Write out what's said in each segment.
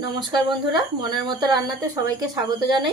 नमस्कार बंधुरा मनेर मतो रान्नाते सबाइके स्वागत जानाई।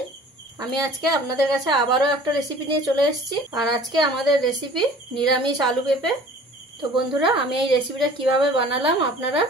आमी आजके आपनादेर काछे आबारो एकटा रेसिपि निये चले एसेछि और आजके आमादेर रेसिपि निरामिष आलू पेঁপে। तो बंधुरा आमी एई रेसिपिटा किभाबे बानालाम आपनारा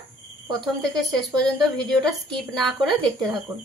प्रथम थेके शेष पर्यन्त भिडियोटा स्किप ना करे देखते थाकुन।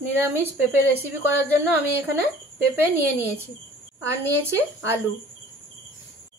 निरामिष पेঁপে रेसिपि करार जन्य आमी एखाने पेঁপে निये नियेछि और नियेछि आलू।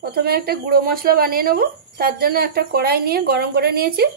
प्रथमे एकटा गुঁড়ো मशला बानिये नेब। तार जन्य एकटा कड़ाई निये गरम करे नियेछि।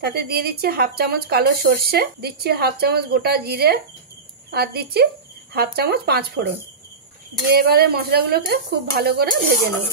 ताते दिए दिচ্ছি हाफ चामच कालो सर्षे, दिচ্ছি हाफ चामच गोटा जिरे और दिচ্ছি हाफ चामच पाँच फोड़न दिए एबारे मशलागुलोके खूब भालो करे भेजे नेब।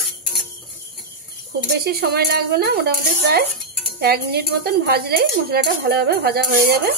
खूब बेशी समय लागबे ना, मोटामुटी प्राय 1 मिनट मतन भाजलेई मशलाटा भालोभाबे भाजा हये जाबे।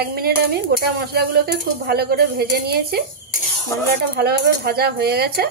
एक मिनट आमी गोटा मशलागुलोके खूब भालो करे भेजे नियेछि। मशलाटा भालोभाबे भाजा हये गेछे।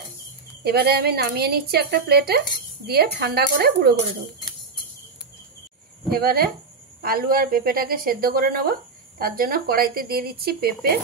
एबारे आमी नामिये निচ্ছি একটা प्लेटे दिए ঠান্ডা করে গুঁড়ো করে নেব। এবারে আলু আর পেঁপেটাকে সেদ্ধ করে নেব। তার জন্য কড়াইতে দিয়ে দিচ্ছি পেঁপে,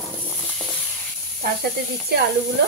তার সাথে দিচ্ছি আলুগুলো।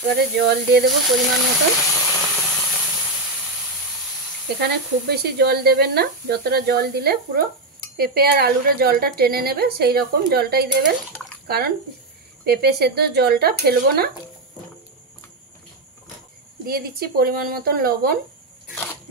এবারে জল দিয়ে দেব পরিমাণ মতো। এখানে খুব বেশি জল দেবেন না, যতটা জল দিলে পুরো পেঁপে আর আলুটা জলটা টেনে নেবে সেই রকম জলটাই দেবেন, কারণ পেঁপে সেদ্ধ জলটা ফেলবো না। দিয়ে দিচ্ছি পরিমাণ মতন লবণ,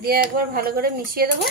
দিয়ে একবার ভালো করে মিশিয়ে দেবো।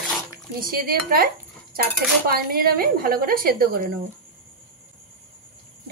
মিশিয়ে দিয়ে প্রায় 4 থেকে 5 মিনিট আমি ভালো করে সেদ্ধ করে নেব।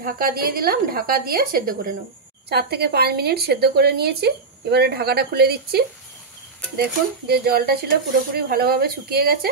ঢাকা দিয়ে দিলাম, ঢাকা দিয়ে সেদ্ধ করে নেব। 4 থেকে 5 মিনিট সেদ্ধ করে নিয়েছি। এবারে ঢাকাটা খুলে দিচ্ছি। দেখুন যে জলটা ছিল পুরোপুরি ভালোভাবে শুকিয়ে গেছে।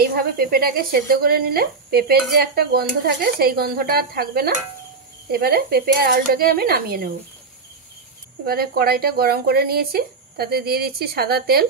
এইভাবে পেঁপেটাকে সেদ্ধ করে নিলে পেঁপের যে একটা গন্ধ থাকে সেই গন্ধটা আর থাকবে না। এবারে পেঁপে আর আলুটাকে আমি নামিয়ে নেব। এবারে কড়াইটা গরম করে নিয়েছি, তাতে দিয়ে দিচ্ছি সাদা তেল।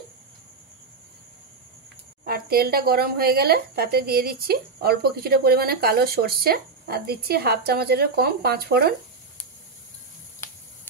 আর তেলটা গরম হয়ে গেলে তাতে দিয়ে দিচ্ছি অল্প কিছুটা পরিমাণে কালো সর্ষে আর দিচ্ছি হাফ চামচেরও কম 5 ফোড়ন।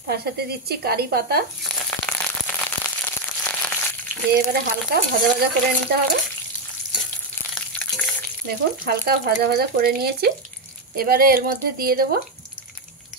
তার সাথে দিচ্ছি কারি পাতা। দিয়ে এবারে হালকা ভাজা ভাজা করে নিতে হবে। দেখুন হালকা ভাজা ভাজা করে নিয়েছি। এবারে এর মধ্যে দিয়ে দেব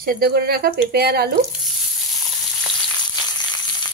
সেদ্ধ করে রাখা পেঁপে আর আলু।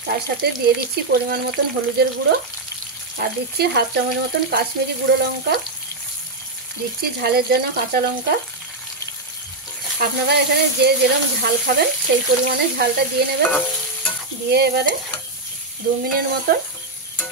তার সাথে দিয়ে দিচ্ছি পরিমাণ মতন হলুদের গুঁড়ো আর দিচ্ছি হাফ চামচ মতন কাশ্মীরি গুঁড়ো লঙ্কা, দিচ্ছি ঝালের জন্য কাঁচা লঙ্কা। আপনারা এখানে যে যেরকম ঝাল খাবেন সেই পরিমাণে ঝালটা দিয়ে নেবেন। দিয়ে এবারে 2 মিনিট মতন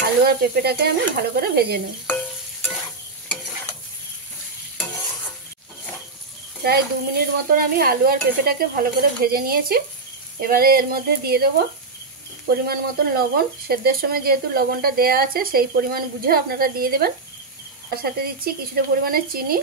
আলু আর পেঁপেটাকে আমি ভালো করে ভেজে নেব। প্রায় 2 মিনিট মতন আমি আলু আর পেঁপেটাকে ভালো করে ভেজে নিয়েছি। এবারে এর মধ্যে দিয়ে দেবো পরিমাণ মতন লবণ। সেদ্ধের সময় যেহেতু লবণটা দেয়া আছে সেই পরিমাণ বুঝে আপনারা দিয়ে দেবেন। তার সাথে দিচ্ছি কিছুটা পরিমাণে চিনি।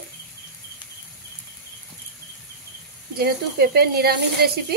যেহেতু পেঁপের নিরামিষ রেসিপি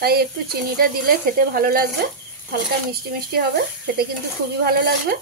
তাই একটু চিনিটা দিলে খেতে ভালো লাগবে, হালকা মিষ্টি মিষ্টি হবে, খেতে কিন্তু খুবই ভালো লাগবে।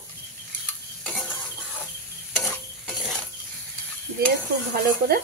দিয়ে খুব ভালো করে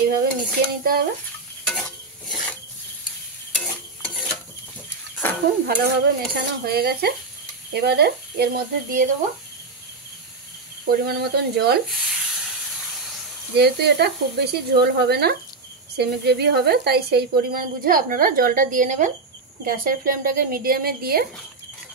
এইভাবে মিশিয়ে নিতে হবে। খুব ভালোভাবে মেশানো হয়ে গেছে। এবারে এর মধ্যে দিয়ে দেবো পরিমাণ মতন জল। যেহেতু এটা খুব বেশি ঝোল হবে না, সেমি গ্রেভি হবে, তাই সেই পরিমাণ বুঝে আপনারা জলটা দিয়ে নেবেন। গ্যাসের ফ্লেমটাকে মিডিয়ামে দিয়ে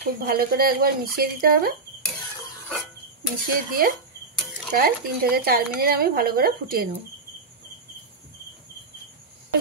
খুব ভালো করে একবার মিশিয়ে দিতে হবে। মিশিয়ে দিয়ে প্রায় 3 থেকে 4 মিনিট আমি ভালো করে ফুটিয়ে নেব।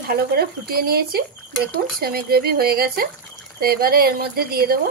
ভালো করে ফুটিয়ে নিয়েছি। দেখুন সেমি গ্রেভি হয়ে গেছে। তো এবারে এর মধ্যে দিয়ে দেবো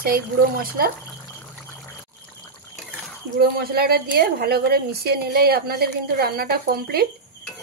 সেই গুঁড়ো মশলা। গুঁড়ো মশলাটা দিয়ে ভালো করে মিশিয়ে নিলেই আপনাদের কিন্তু রান্নাটা কমপ্লিট।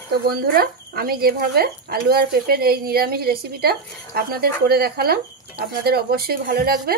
তো বন্ধুরা আমি যেভাবে আলু আর পেঁপের এই নিরামিষ রেসিপিটা আপনাদের করে দেখালাম আপনাদের অবশ্যই ভালো লাগবে।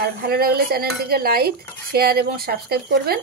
আর ভালো লাগলে চ্যানেলটিকে লাইক, শেয়ার এবং সাবস্ক্রাইব করবেন।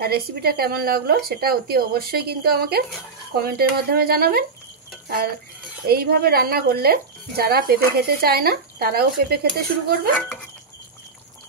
আর রেসিপিটা কেমন লাগলো সেটা অতি অবশ্যই কিন্তু আমাকে কমেন্টের মাধ্যমে জানাবেন। আর এইভাবে রান্না করলে যারা পেঁপে খেতে চায় না তারাও পেঁপে খেতে শুরু করবে।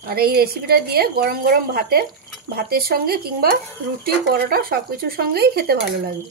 আর এই রেসিপিটা দিয়ে গরম গরম ভাতের সঙ্গে কিংবা রুটি, পরোটা সব কিছুর সঙ্গেই খেতে ভালো লাগবে।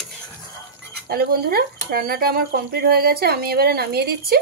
তাহলে বন্ধুরা রান্নাটা আমার কমপ্লিট হয়ে গেছে, আমি এবারে নামিয়ে দিচ্ছি।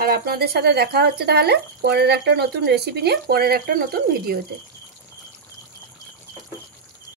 আর আপনাদের সাথে দেখা হচ্ছে তাহলে পরের একটা নতুন রেসিপি নিয়ে, পরের একটা নতুন ভিডিওতে।